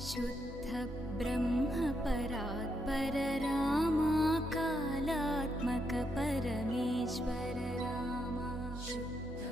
शुद्ध ब्रह्म परात्पर रामा कालात्मक परमेश्वर रामा शुद्ध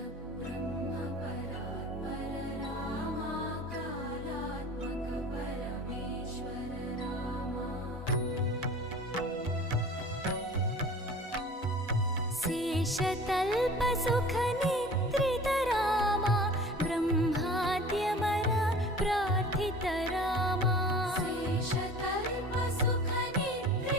ब्रह्म परात्पर रामा कालात्मक परमेश्वर रामा शेषतल्प सुख निद्रित रामा ब्रह्माद्यमर प्रार्थित रामा शेषतल्प